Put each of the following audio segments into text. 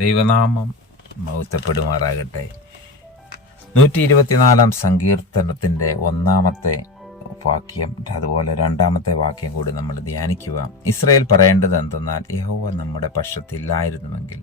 ദൈവനാമം മഹത്വപ്പെടുമാറാകട്ടെ. 124 സങ്കീർത്തനത്തിൻ്റെ 1-ാമത്തെ വാക്യം, അതുപോലെ 2-ാമത്തെ വാക്യം കൂടി നമ്മൾ ധ്യാനിക്കുക. ഇസ്രായേൽ പറയേണ്ടത് എന്തെന്നാൽ, യഹോവ നമ്മുടെ പക്ഷത്തില്ലായിരുന്നുവെങ്കിൽ,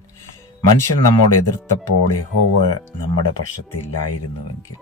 മനുഷ്യൻ നമ്മോട് എതിർത്തപ്പോൾ യഹോവ നമ്മുടെ പക്ഷത്തില്ലായിരുന്നുവെങ്കിൽ,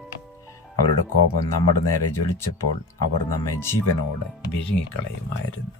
അവരുടെ കോപം നമ്മുടെ നേരെ ജ്വലിച്ചപ്പോൾ അവർ നമ്മെ ജീവനോടെ വിഴുങ്ങിക്കളയുമായിരുന്നു.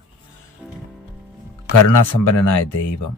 കരുണാസമ്പന്നനായ ദൈവം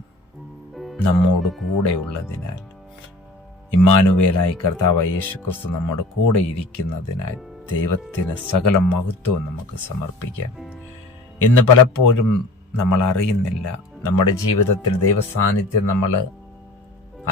നമ്മോട് കൂടെയുള്ളതിനാൽ, ഇമ്മാനുവേലായി കർത്താവ് യേശുക്രിസ്തു നമ്മുടെ കൂടെ ഇരിക്കുന്നതിനാൽ ദൈവത്തിന് സകല മഹത്വവും നമുക്ക് സമർപ്പിക്കാം. ഇന്ന് പലപ്പോഴും നമ്മൾ അറിയുന്നില്ല, നമ്മുടെ ജീവിതത്തിൽ ദൈവസാന്നിധ്യം നമ്മൾ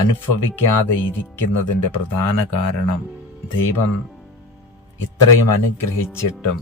അനുഭവിക്കാതെ ഇരിക്കുന്നതിൻ്റെ പ്രധാന കാരണം ദൈവം ഇത്രയും അനുഗ്രഹിച്ചിട്ടും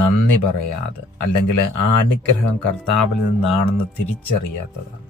നന്ദി പറയാതെ, അല്ലെങ്കിൽ ആ അനുഗ്രഹം കർത്താവിൽ നിന്നാണെന്ന് തിരിച്ചറിയാത്തതാണ്.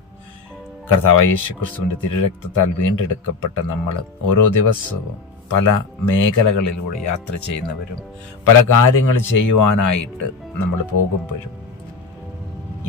കർത്താവ് യേശുക്രിസ്തുവിൻ്റെ തിരുരക്തത്താൽ വീണ്ടെടുക്കപ്പെട്ട നമ്മൾ ഓരോ ദിവസവും പല മേഖലകളിലൂടെ യാത്ര ചെയ്യുന്നവരും പല കാര്യങ്ങൾ ചെയ്യുവാനായിട്ട് നമ്മൾ പോകുമ്പോഴും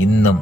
ഇന്നും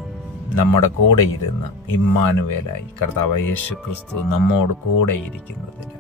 നമ്മുടെ കൂടെ ഇരുന്ന് ഇമ്മാനുവേലായി കർത്താവ് യേശുക്രിസ്തു നമ്മോട് കൂടെ ഇരിക്കുന്നതിന്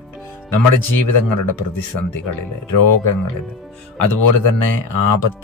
നമ്മുടെ ജീവിതങ്ങളുടെ പ്രതിസന്ധികളിൽ, രോഗങ്ങളിൽ, അതുപോലെ തന്നെ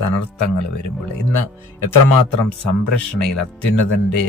അനർത്ഥങ്ങൾ വരുമ്പോൾ ഇന്ന് എത്രമാത്രം സംരക്ഷണയിൽ, അത്യുന്നതൻ്റെ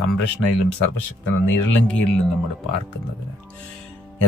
സംരക്ഷണയിലും സർവശക്തന്റെ നിഴലിൻ കീഴിലും നമ്മൾ പാർക്കുന്നതിന്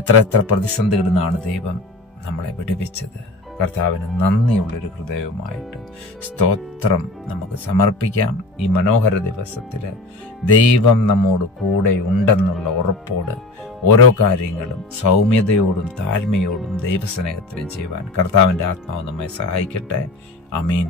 എത്ര പ്രതിസന്ധികളിൽ നിന്നാണ് ദൈവം നമ്മളെ വിടുവിച്ചത്. കർത്താവിന് നന്ദിയുള്ളൊരു ഹൃദയവുമായിട്ട് സ്തോത്രം നമുക്ക് സമർപ്പിക്കാം. ഈ മനോഹര ദിവസത്തിൽ ദൈവം നമ്മോട് കൂടെ ഉണ്ടെന്നുള്ള ഉറപ്പോട് ഓരോ കാര്യങ്ങളും സൗമ്യതയോടും താഴ്മയോടും ദൈവസ്നേഹത്തിലും ചെയ്യുവാൻ കർത്താവിൻ്റെ ആത്മാവ് നമ്മെ സഹായിക്കട്ടെ. ആമീൻ.